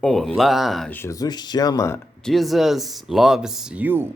Olá, Jesus te ama. Jesus loves you.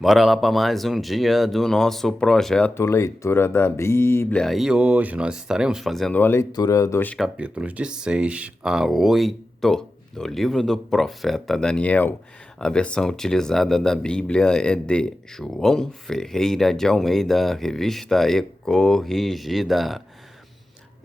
Bora lá para mais um dia do nosso projeto Leitura da Bíblia. E hoje nós estaremos fazendo a leitura dos capítulos de 6 a 8 do livro do profeta Daniel. A versão utilizada da Bíblia é de João Ferreira de Almeida, revista e corrigida.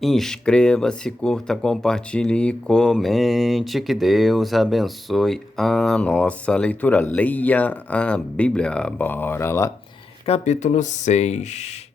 Inscreva-se, curta, compartilhe e comente. Que Deus abençoe a nossa leitura. Leia a Bíblia. Bora lá. Capítulo 6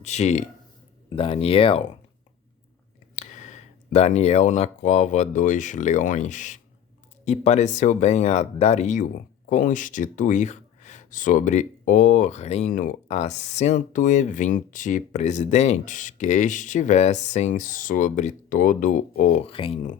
de Daniel. Daniel na cova dos leões. E pareceu bem a Dario constituir sobre o reino a 120 presidentes que estivessem sobre todo o reino,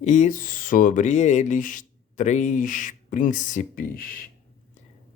e sobre eles 3 príncipes,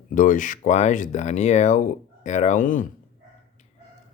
dos quais Daniel era um,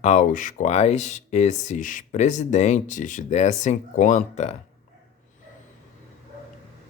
aos quais esses presidentes dessem conta,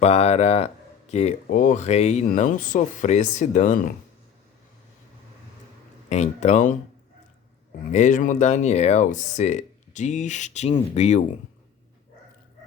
para que o rei não sofresse dano. Então, o mesmo Daniel se distinguiu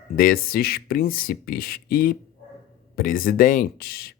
desses príncipes e presidentes,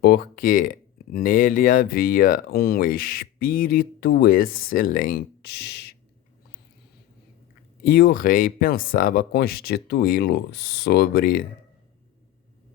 porque nele havia um espírito excelente. E o rei pensava constituí-lo sobre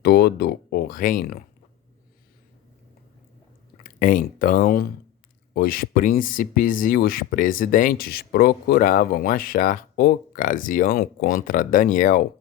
todo o reino. Então, os príncipes e os presidentes procuravam achar ocasião contra Daniel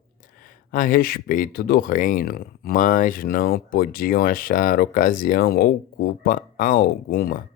a respeito do reino, mas não podiam achar ocasião ou culpa alguma,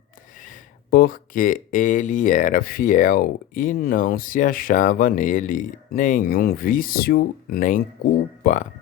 porque ele era fiel e não se achava nele nenhum vício nem culpa.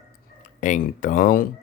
Então,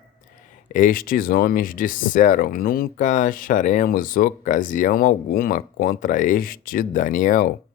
estes homens disseram: nunca acharemos ocasião alguma contra este Daniel,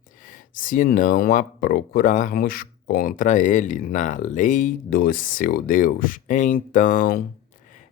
se não a procurarmos contra ele na lei do seu Deus. Então,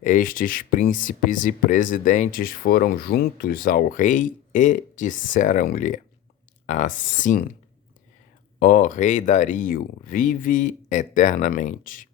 estes príncipes e presidentes foram juntos ao rei e disseram-lhe assim: ó rei Dario, vive eternamente.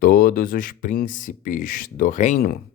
Todos os príncipes do reino,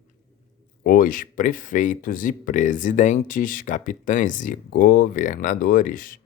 os prefeitos e presidentes, capitães e governadores,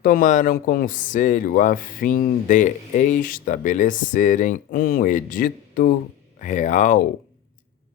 tomaram conselho a fim de estabelecerem um edito real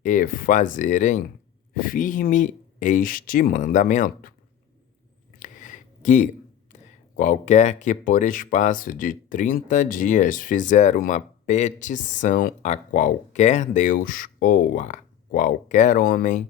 e fazerem firme este mandamento, que qualquer que por espaço de 30 dias fizer uma petição a qualquer Deus ou a qualquer homem,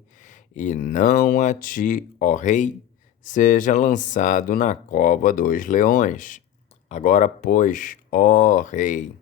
e não a ti, ó rei, seja lançado na cova dos leões. Agora, pois, ó rei,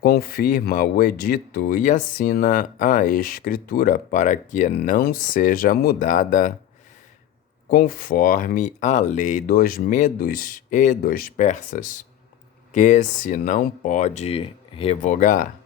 confirma o edito e assina a escritura para que não seja mudada conforme a lei dos medos e dos persas, que se não pode revogar.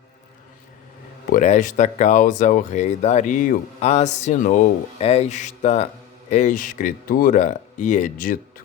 Por esta causa o rei Dario assinou esta escritura e edito.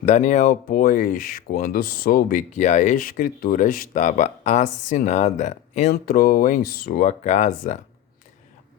Daniel, pois, quando soube que a escritura estava assinada, entrou em sua casa.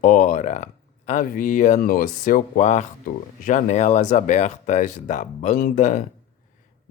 Ora, havia no seu quarto janelas abertas da banda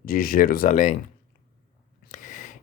de Jerusalém.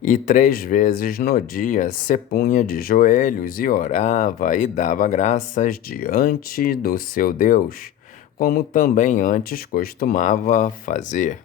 E 3 vezes no dia se punha de joelhos e orava e dava graças diante do seu Deus, como também antes costumava fazer.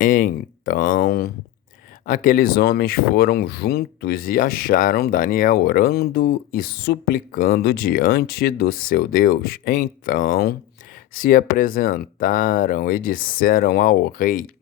Então, aqueles homens foram juntos e acharam Daniel orando e suplicando diante do seu Deus. Então, se apresentaram e disseram ao rei: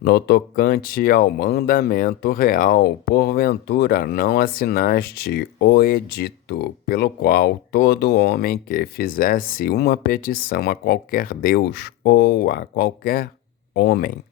no tocante ao mandamento real, porventura não assinaste o edito, pelo qual todo homem que fizesse uma petição a qualquer Deus ou a qualquer homem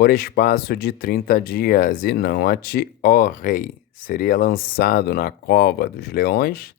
por espaço de 30 dias, e não a ti, ó rei, seria lançado na cova dos leões?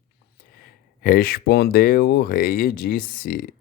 Respondeu o rei e disse: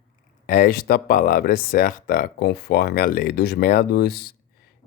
esta palavra é certa, conforme a lei dos medos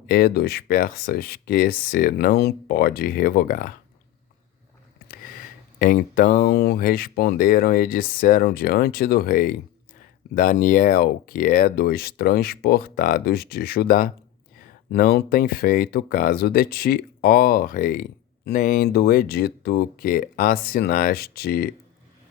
e dos persas, que se não pode revogar. Então responderam e disseram diante do rei: Daniel, que é dos transportados de Judá, não tem feito caso de ti, ó rei, nem do edito que assinaste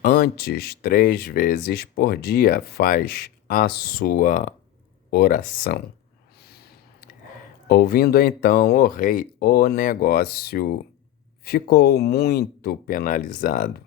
antes 3 vezes por dia faz a sua oração. Ouvindo então o rei o negócio, ficou muito penalizado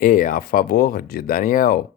e, a favor de Daniel,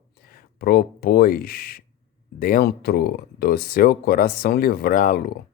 propôs dentro do seu coração livrá-lo,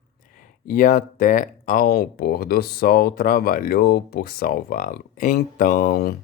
e até ao pôr do sol trabalhou por salvá-lo. Então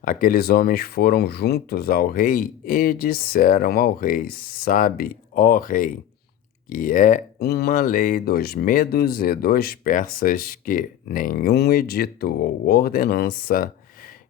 aqueles homens foram juntos ao rei e disseram ao rei: sabe, ó rei, que é uma lei dos medos e dos persas que nenhum edito ou ordenança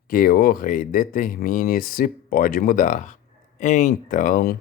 que o rei determine se pode mudar. Então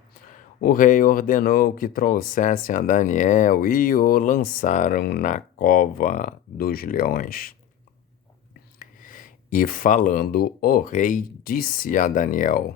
o rei ordenou que trouxessem a Daniel e o lançaram na cova dos leões. E falando o rei disse a Daniel: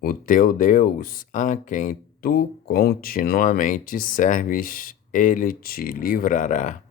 o teu Deus, a quem tu continuamente serves, ele te livrará.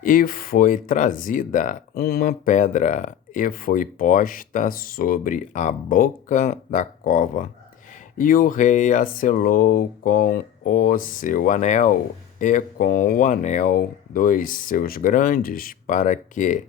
E foi trazida uma pedra e foi posta sobre a boca da cova. E o rei a selou com o seu anel e com o anel dos seus grandes, para que,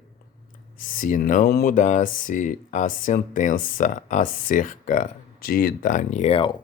se não mudasse a sentença acerca de Daniel.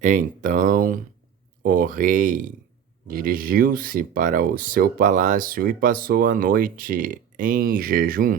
Então o rei dirigiu-se para o seu palácio e passou a noite em jejum,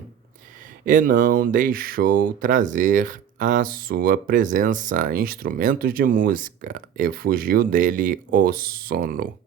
e não deixou trazer à sua presença instrumentos de música, e fugiu dele o sono.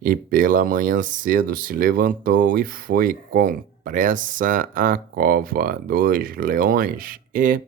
E pela manhã cedo se levantou e foi com pressa à cova dos leões, e,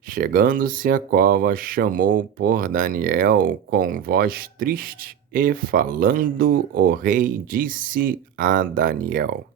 chegando-se à cova, chamou por Daniel com voz triste, e falando o rei disse a Daniel: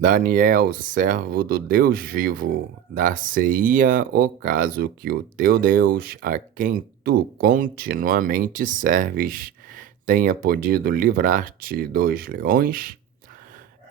Daniel, servo do Deus vivo, dar-se-ia o caso que o teu Deus, a quem tu continuamente serves, tenha podido livrar-te dos leões?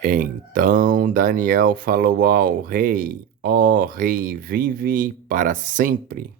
Então Daniel falou ao rei: ó rei, vive para sempre.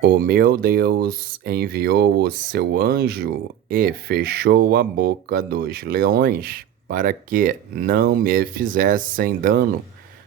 O meu Deus enviou o seu anjo e fechou a boca dos leões, para que não me fizessem dano,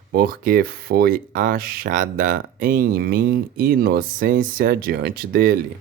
porque foi achada em mim inocência diante dele.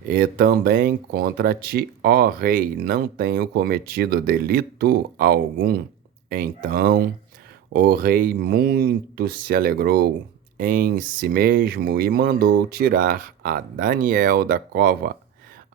E também contra ti, ó rei, não tenho cometido delito algum. Então o rei muito se alegrou em si mesmo e mandou tirar a Daniel da cova.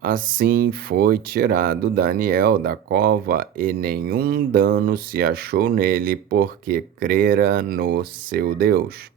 Assim foi tirado Daniel da cova, e nenhum dano se achou nele, porque crera no seu Deus.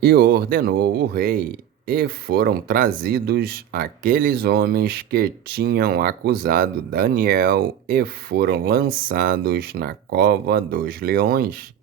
E ordenou o rei, e foram trazidos aqueles homens que tinham acusado Daniel, e foram lançados na cova dos leões,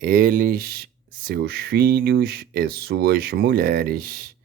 eles, seus filhos e suas mulheres,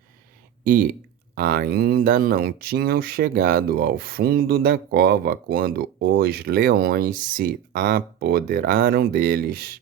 e ainda não tinham chegado ao fundo da cova quando os leões se apoderaram deles.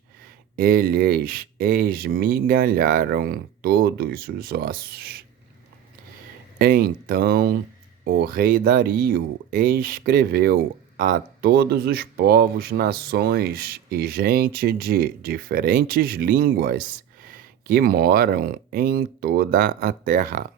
Eles esmigalharam todos os ossos. Então o rei Dario escreveu a todos os povos, nações e gente de diferentes línguas que moram em toda a terra: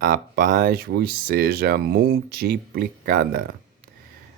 a paz vos seja multiplicada.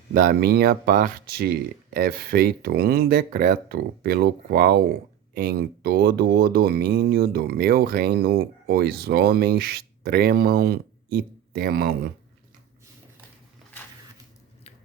Da minha parte é feito um decreto pelo qual, em todo o domínio do meu reino, os homens tremam e temam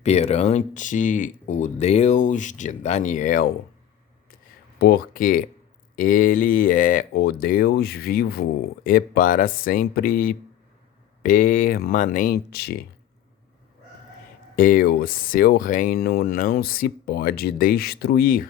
perante o Deus de Daniel, porque ele é o Deus vivo e para sempre permanente, e o seu reino não se pode destruir.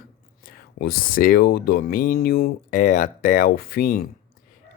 O seu domínio é até ao fim.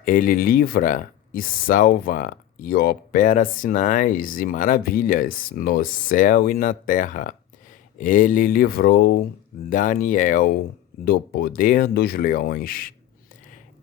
Ele livra e salva e opera sinais e maravilhas no céu e na terra. Ele livrou Daniel do poder dos leões.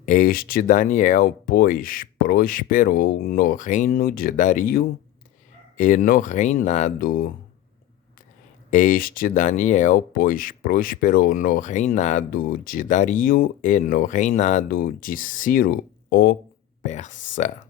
Este Daniel, pois, prosperou no reino de Dario e no reinado. Este Daniel, pois, prosperou no reinado de Dario e no reinado de Ciro, o persa.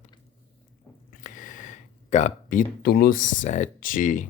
Capítulo 7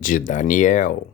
de Daniel.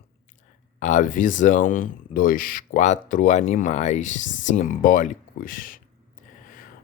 A visão dos 4 animais simbólicos.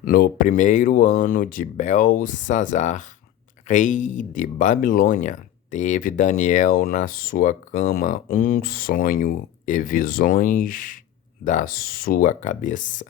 No primeiro ano de Belsazar, rei de Babilônia, teve Daniel na sua cama um sonho e visões da sua cabeça.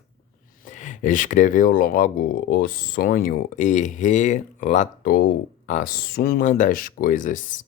Escreveu logo o sonho e relatou a suma das coisas.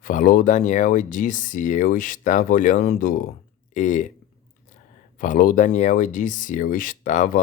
Falou Daniel e disse, eu estava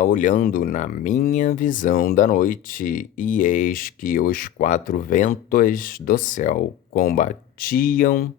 olhando na minha visão da noite, e eis que os 4 ventos do céu combatiam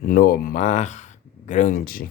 no mar grande.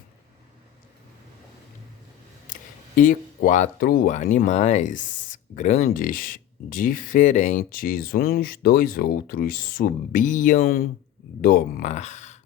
E 4 animais grandes, diferentes uns dos outros, subiam do mar.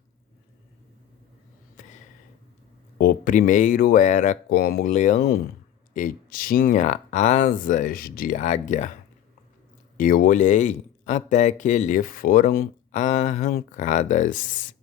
O primeiro era como leão e tinha asas de águia. Eu olhei até que lhe foram arrancadas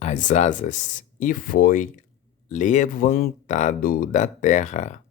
as asas e foi levantado da terra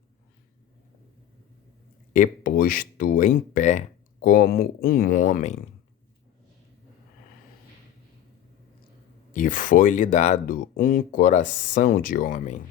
e posto em pé como um homem. E foi-lhe dado um coração de homem.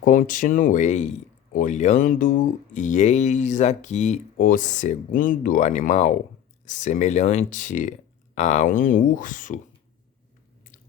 Continuei olhando, e eis aqui o segundo animal, semelhante a um urso,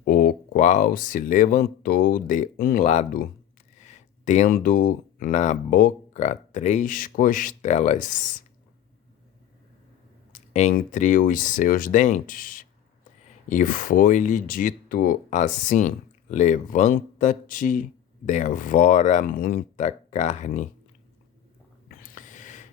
o qual se levantou de um lado, tendo na boca 3 costelas entre os seus dentes. E foi-lhe dito assim, levanta-te, devora muita carne.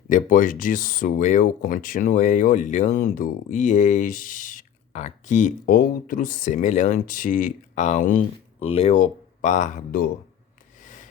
Depois disso eu continuei olhando, e eis aqui outro semelhante a um leopardo,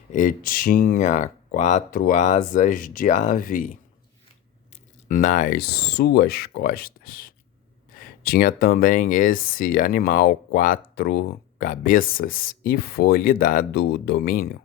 e tinha 4 asas de ave nas suas costas. Tinha também esse animal 4 cabeças, e foi-lhe dado o domínio.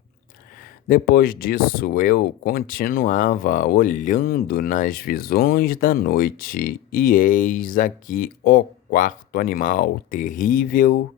Depois disso eu continuava olhando nas visões da noite, e eis aqui o 4º animal, terrível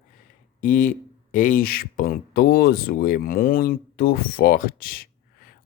e espantoso e muito forte,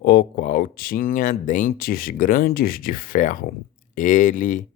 o qual tinha dentes grandes de ferro. Ele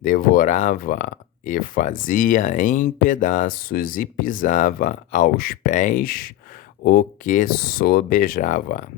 devorava e fazia em pedaços e pisava aos pés o que sobejava.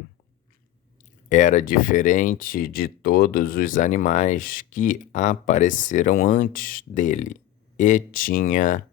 Era diferente de todos os animais que apareceram antes dele, e tinha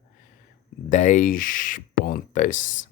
10 pontas.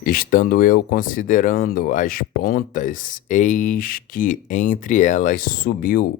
Estando eu considerando as pontas, eis que entre elas subiu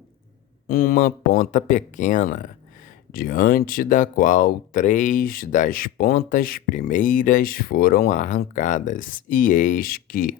uma ponta pequena, diante da qual 3 das pontas primeiras foram arrancadas, e eis que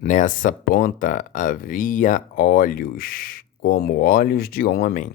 nessa ponta havia olhos, como olhos de homem,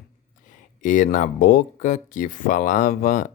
e na boca que falava,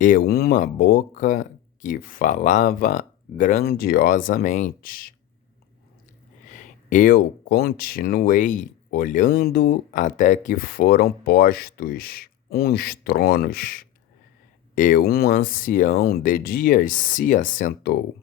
e uma boca que falava grandiosamente. Eu continuei olhando até que foram postos uns tronos, e um ancião de dias se assentou.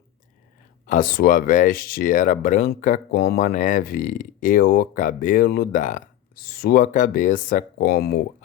A sua veste era branca como a neve, e o cabelo da sua cabeça como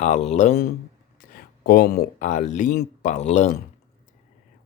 a limpa lã.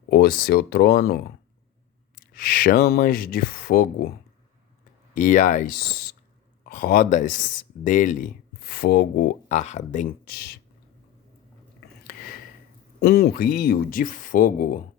O seu trono, chamas de fogo, e as rodas dele, fogo ardente. Um rio de fogo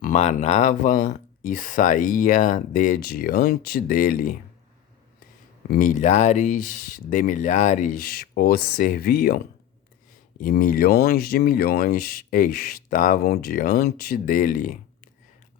manava e saía de diante dele. Milhares de milhares o serviam, e milhões de milhões estavam diante dele.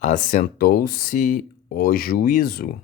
Assentou-se o juízo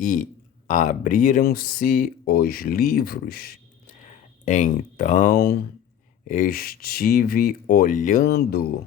e abriram-se os livros. Então estive olhando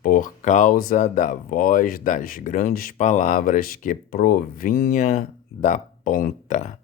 por causa da voz das grandes palavras que provinha da ponta.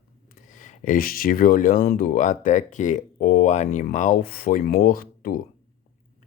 Estive olhando até que o animal foi morto,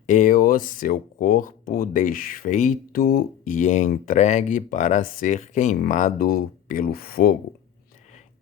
e o seu corpo desfeito e entregue para ser queimado pelo fogo.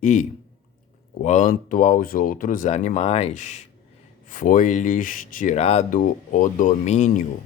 E, quanto aos outros animais, foi-lhes tirado o domínio.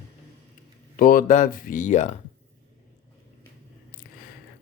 Todavia,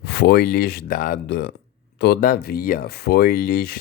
foi-lhes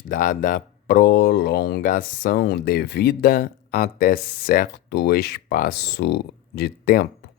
dada prolongação de vida até certo espaço de tempo.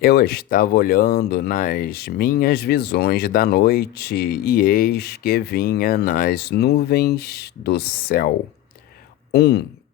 Eu estava olhando nas minhas visões da noite, e eis que vinha nas nuvens do céu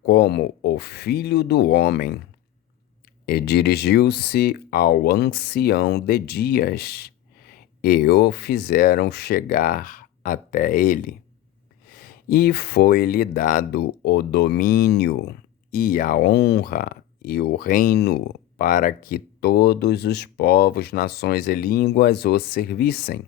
como o Filho do Homem, e dirigiu-se ao ancião de dias, e o fizeram chegar até ele. E foi-lhe dado o domínio, e a honra, e o reino, para que todos os povos, nações e línguas o servissem.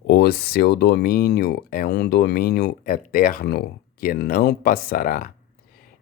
O seu domínio é um domínio eterno, que não passará,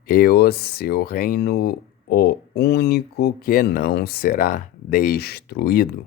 e o seu reino o único que não será destruído.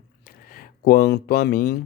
Quanto a mim,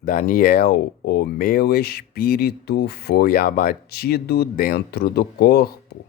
Daniel, o meu espírito foi abatido dentro do corpo,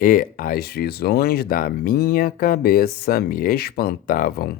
e as visões da minha cabeça me espantavam.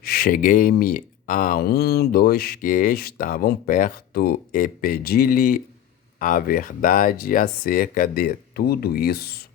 Cheguei-me a um dos que estavam perto e pedi-lhe a verdade acerca de tudo isso.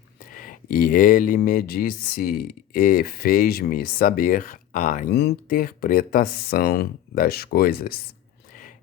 E ele me disse e fez-me saber a interpretação das coisas.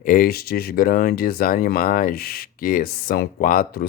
Estes grandes animais, que são quatro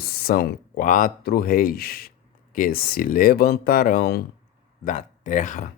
reis, que se levantarão da terra.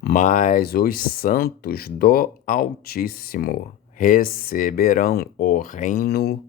Mas os santos do Altíssimo receberão o reino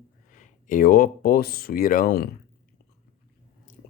e o possuirão.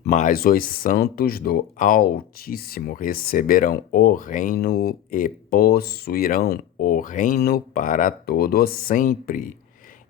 Mas os santos do Altíssimo receberão o reino e possuirão o reino para todo sempre,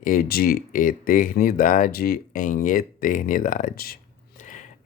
e de eternidade em eternidade.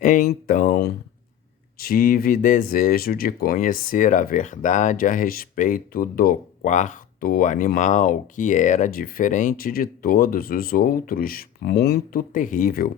Então tive desejo de conhecer a verdade a respeito do quarto animal, que era diferente de todos os outros, muito terrível,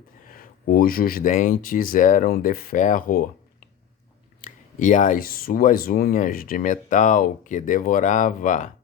cujos dentes eram de ferro, e as suas unhas de metal, que devorava,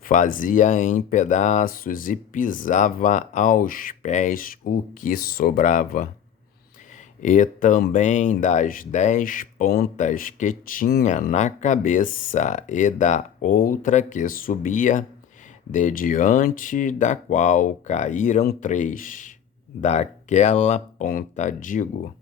fazia em pedaços e pisava aos pés o que sobrava. E também das 10 pontas que tinha na cabeça, e da outra que subia, de diante da qual caíram 3. Daquela ponta digo,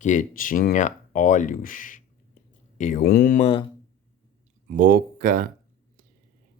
que tinha olhos, e uma boca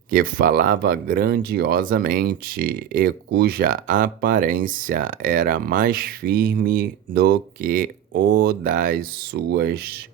que falava grandiosamente, e cuja aparência era mais firme do que o das suas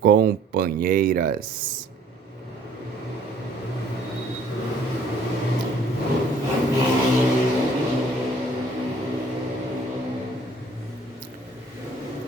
companheiras.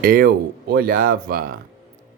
Eu olhava,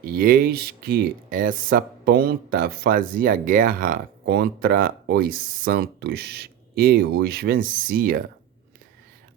e eis que essa ponta fazia guerra contra os santos e os vencia,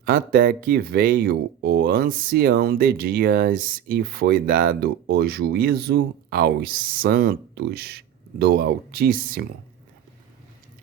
até que veio o ancião de dias e foi dado o juízo aos santos do Altíssimo.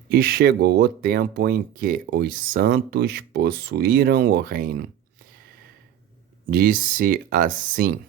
E chegou o tempo em que os santos possuíram o reino. Disse assim: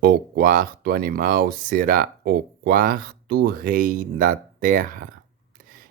o quarto animal será o quarto rei da terra.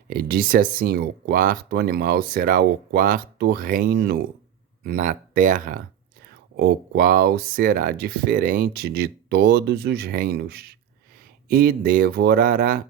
E disse assim: o quarto animal será o quarto reino na terra, o qual será diferente de todos os reinos, e devorará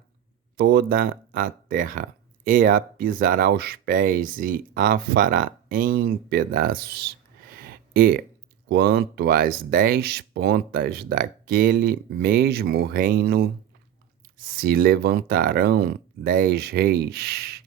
toda a terra, e a pisará aos pés, e a fará em pedaços. E, quanto às 10 pontas daquele mesmo reino, se levantarão 10 reis,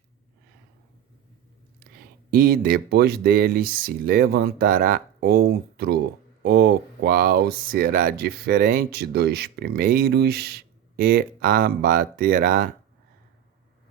e depois deles se levantará outro, o qual será diferente dos primeiros, e abaterá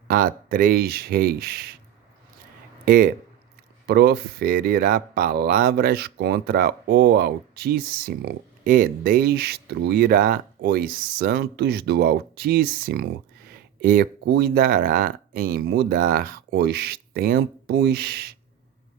a 3 reis, e proferirá palavras contra o Altíssimo, e destruirá os santos do Altíssimo, e cuidará em mudar os tempos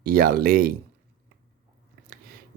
e a lei.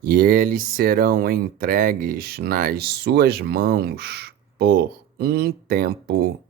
E eles serão entregues nas suas mãos por um tempo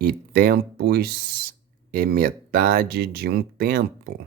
e tempos e metade de um tempo,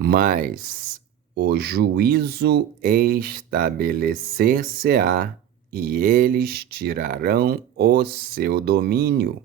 mas o juízo estabelecer-se-á, e eles tirarão o seu domínio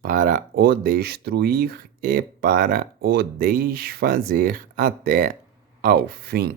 para o destruir e para o desfazer até ao fim.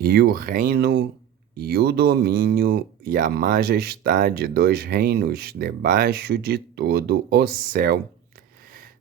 E o reino e o domínio e a majestade dos reinos debaixo de todo o céu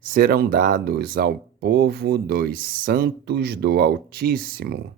serão dados ao povo dos santos do Altíssimo.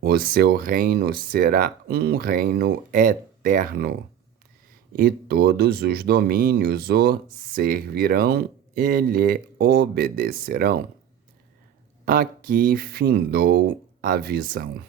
O seu reino será um reino eterno, e todos os domínios o servirão e lhe obedecerão. Aqui findou a visão.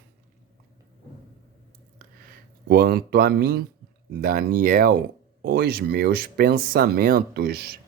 Quanto a mim, Daniel, os meus pensamentos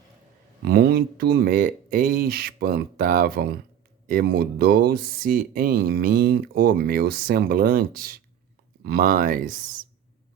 muito me espantavam, e mudou-se em mim o meu semblante, mas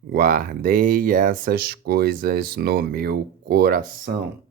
guardei essas coisas no meu coração.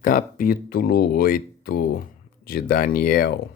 Capítulo 8 de Daniel.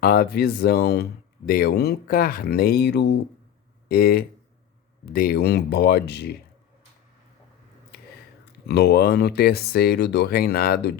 A visão de um carneiro e de um bode. No ano terceiro do reinado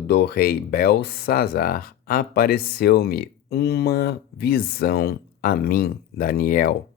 do rei Belsazar, apareceu-me uma visão a mim, Daniel,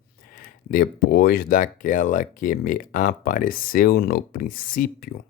depois daquela que me apareceu no princípio.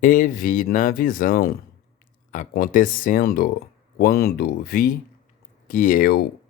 E vi na visão, acontecendo quando vi que eu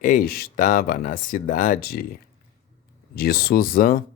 estava na cidade de Suzã,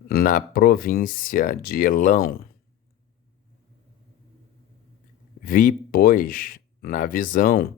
na província de Elão. Vi, pois, na visão,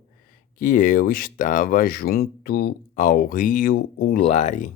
que eu estava junto ao rio Ulai.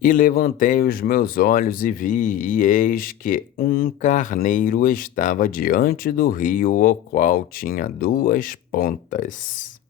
E levantei os meus olhos e vi, e eis que um carneiro estava diante do rio, o qual tinha 2 pontas.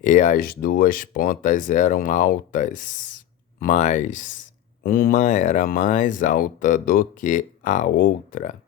E as 2 pontas eram altas, mas uma era mais alta do que a outra,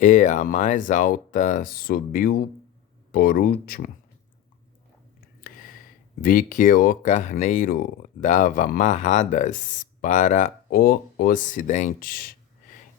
e a mais alta subiu por último. Vi que o carneiro dava marradas para o ocidente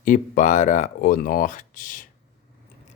e para o norte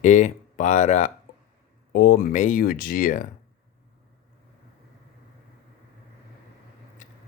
e para o meio-dia.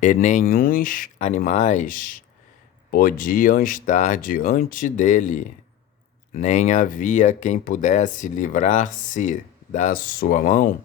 e nenhuns animais podiam estar diante dele, nem havia quem pudesse livrar-se da sua mão,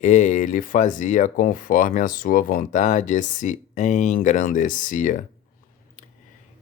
e ele fazia conforme a sua vontade e se engrandecia.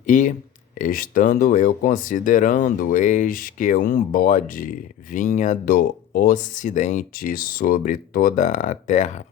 E, estando eu considerando, eis que um bode vinha do ocidente sobre toda a terra,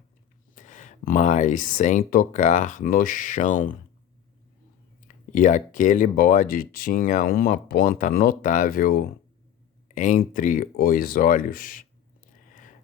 mas sem tocar no chão. E aquele bode tinha uma ponta notável entre os olhos.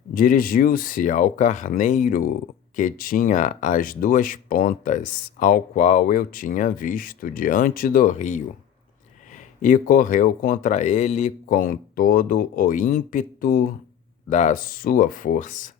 Dirigiu-se ao carneiro que tinha as duas pontas, ao qual eu tinha visto diante do rio, e correu contra ele com todo o ímpeto da sua força.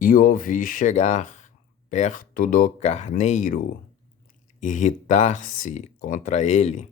E o vi chegar perto do carneiro, irritar-se contra ele,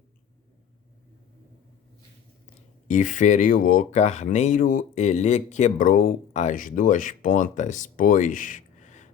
e feriu o carneiro e lhe quebrou as duas pontas, pois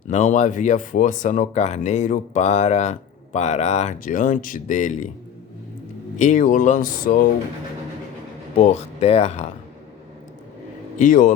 não havia força no carneiro para parar diante dele, e o lançou por terra, e o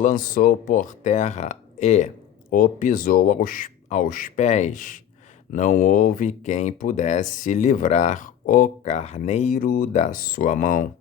pisou aos pés. Não houve quem pudesse livrar o carneiro da sua mão.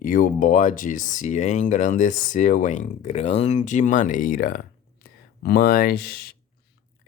E o bode se engrandeceu em grande maneira, mas,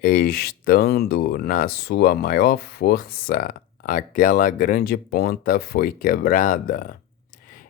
estando na sua maior força, aquela grande ponta foi quebrada,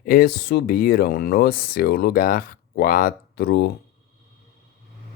e subiram no seu lugar 4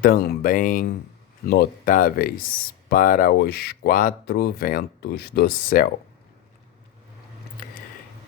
também notáveis para os 4 ventos do céu.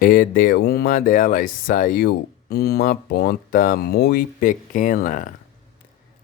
E de uma delas saiu uma ponta muito pequena,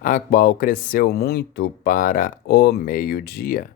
a qual cresceu muito para o meio-dia,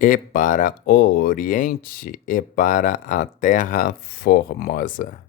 e para o oriente, e para a terra formosa.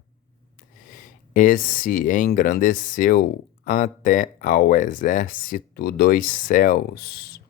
E se engrandeceu até ao exército dos céus,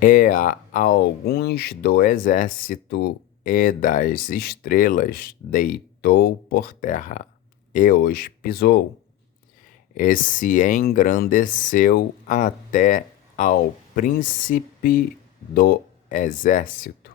e a alguns do exército e das estrelas deitou por terra, e os pisou, e se engrandeceu até ao príncipe do exército.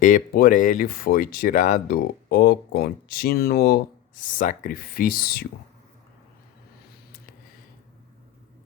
E por ele foi tirado o contínuo sacrifício,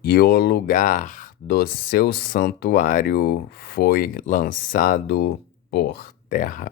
e o lugar do seu santuário foi lançado por terra.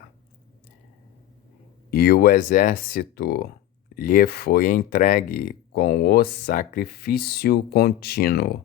E o exército lhe foi entregue com o sacrifício contínuo,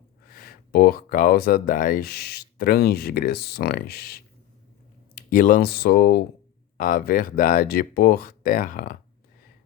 por causa das transgressões, e lançou a verdade por terra.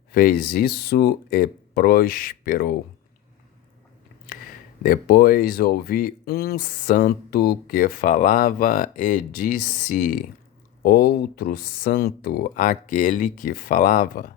Fez isso e prosperou. Depois ouvi um santo que falava e disse outro santo àquele que falava.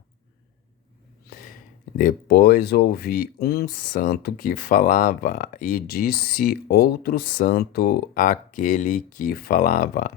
Depois ouvi um santo que falava e disse outro santo àquele que falava: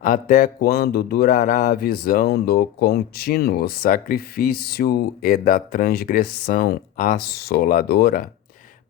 até quando durará a visão do contínuo sacrifício e da transgressão assoladora,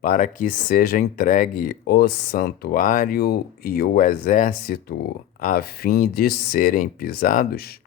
para que seja entregue o santuário e o exército, a fim de serem pisados?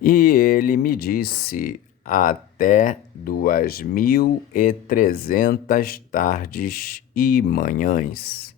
E ele me disse: até 2300 tardes e manhãs,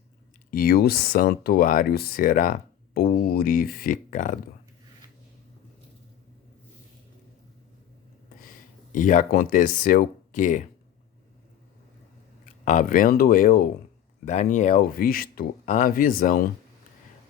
e o santuário será purificado. E aconteceu que, havendo eu, Daniel, visto a visão,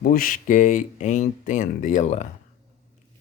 busquei entendê-la,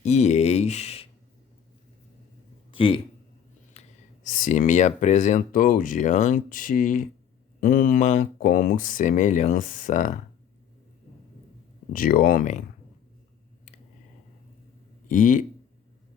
e eis que se me apresentou diante uma como semelhança de homem. E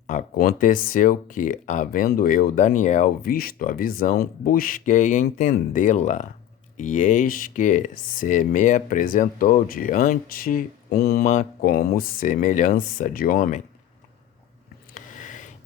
aconteceu que, havendo eu, Daniel, visto a visão, busquei entendê-la, e eis que se me apresentou diante uma como semelhança de homem.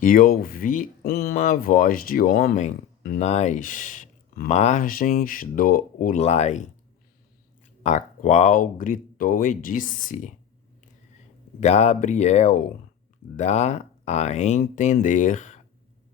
E ouvi uma voz de homem nas margens do Ulai, a qual gritou e disse: Gabriel, dá a entender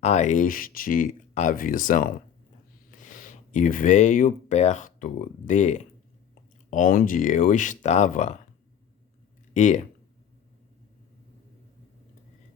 a este a visão. E veio perto de onde eu estava, e,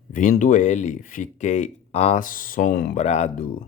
vindo ele, fiquei assombrado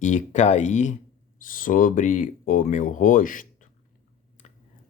e caí sobre o meu rosto.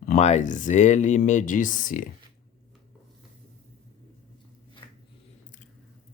Mas ele me disse: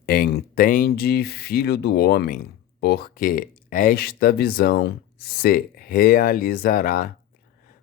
Entende, filho do homem, porque esta visão se realizará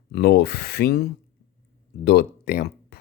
no fim do tempo.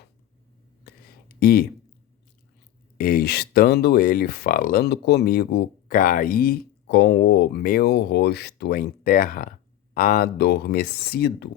E, estando ele falando comigo, caí com o meu rosto em terra, adormecido.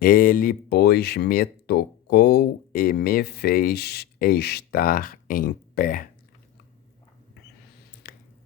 Ele, pois, me tocou e me fez estar em pé.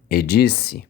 E disse: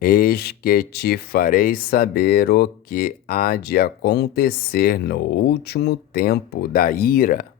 Eis que te farei saber o que há de acontecer no último tempo da ira,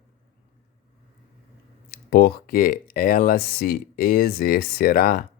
porque ela se exercerá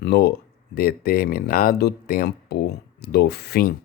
no determinado tempo do fim.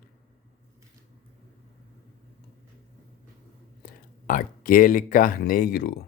Aquele carneiro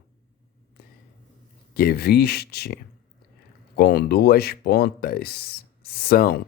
que viste com duas pontas são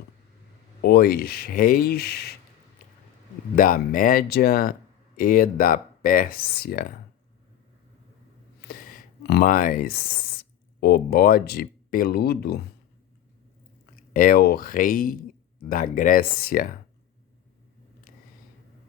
os reis da Média e da Pérsia. Mas o bode peludo é o rei da Grécia,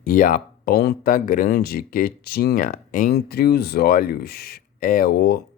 e a ponta grande que tinha entre os olhos é o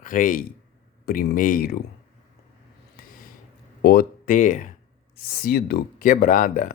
rei primeiro. O ter sido quebrada,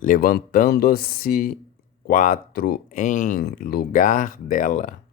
levantando-se 4 em lugar dela,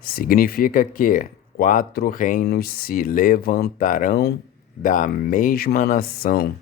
significa que 4 reinos se levantarão da mesma nação,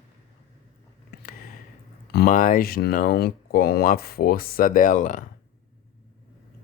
mas não com a força dela.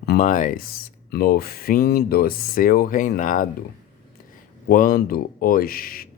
Mas no fim do seu reinado, quando os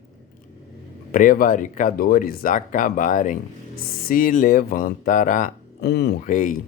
prevaricadores acabarem, se levantará um rei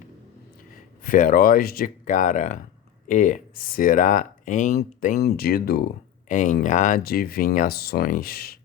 feroz de cara e será entendido em adivinhações,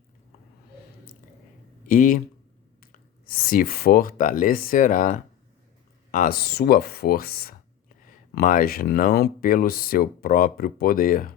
e se fortalecerá a sua força, mas não pelo seu próprio poder,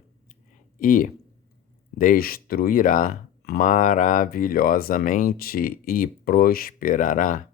e destruirá maravilhosamente e prosperará,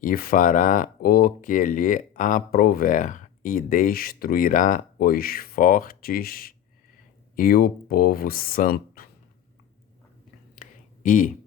e fará o que lhe aprouver, e destruirá os fortes e o povo santo. E,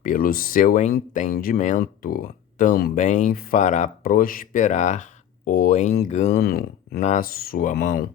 pelo seu entendimento, também fará prosperar o engano na sua mão,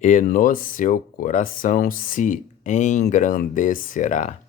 e no seu coração se engrandecerá,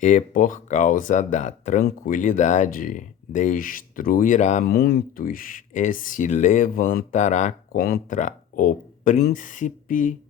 e por causa da tranquilidade destruirá muitos e se levantará contra o príncipe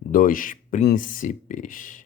dos príncipes,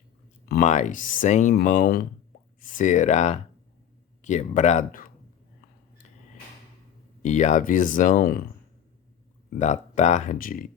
mas sem mão será quebrado. E a visão da tarde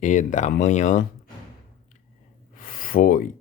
e da manhã foi,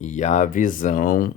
e a visão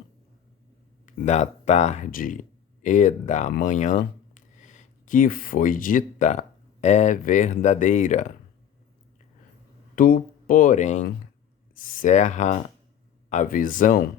da tarde e da manhã que foi dita é verdadeira. Tu, porém, cerra a visão,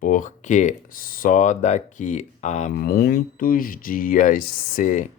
porque só daqui a muitos dias se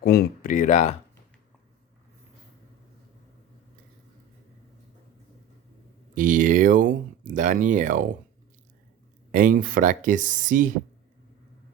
cumprirá. E eu, Daniel, enfraqueci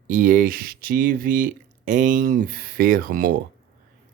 e estive enfermo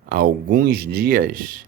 alguns dias.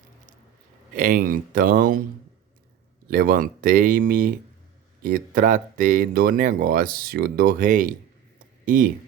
Então levantei-me e tratei do negócio do rei e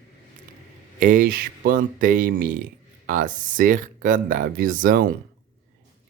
espantei-me acerca da visão,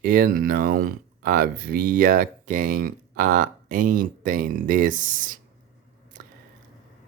e não havia quem a entendesse.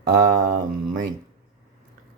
Amém.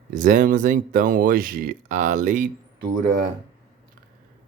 Fizemos então hoje a leitura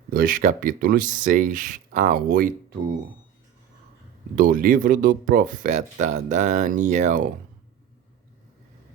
dos capítulos 6 a 8 do livro do profeta Daniel.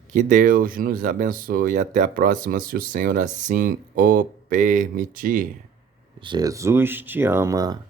Que Deus nos abençoe e até a próxima, se o Senhor assim o permitir. Jesus te ama.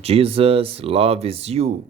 Jesus loves you.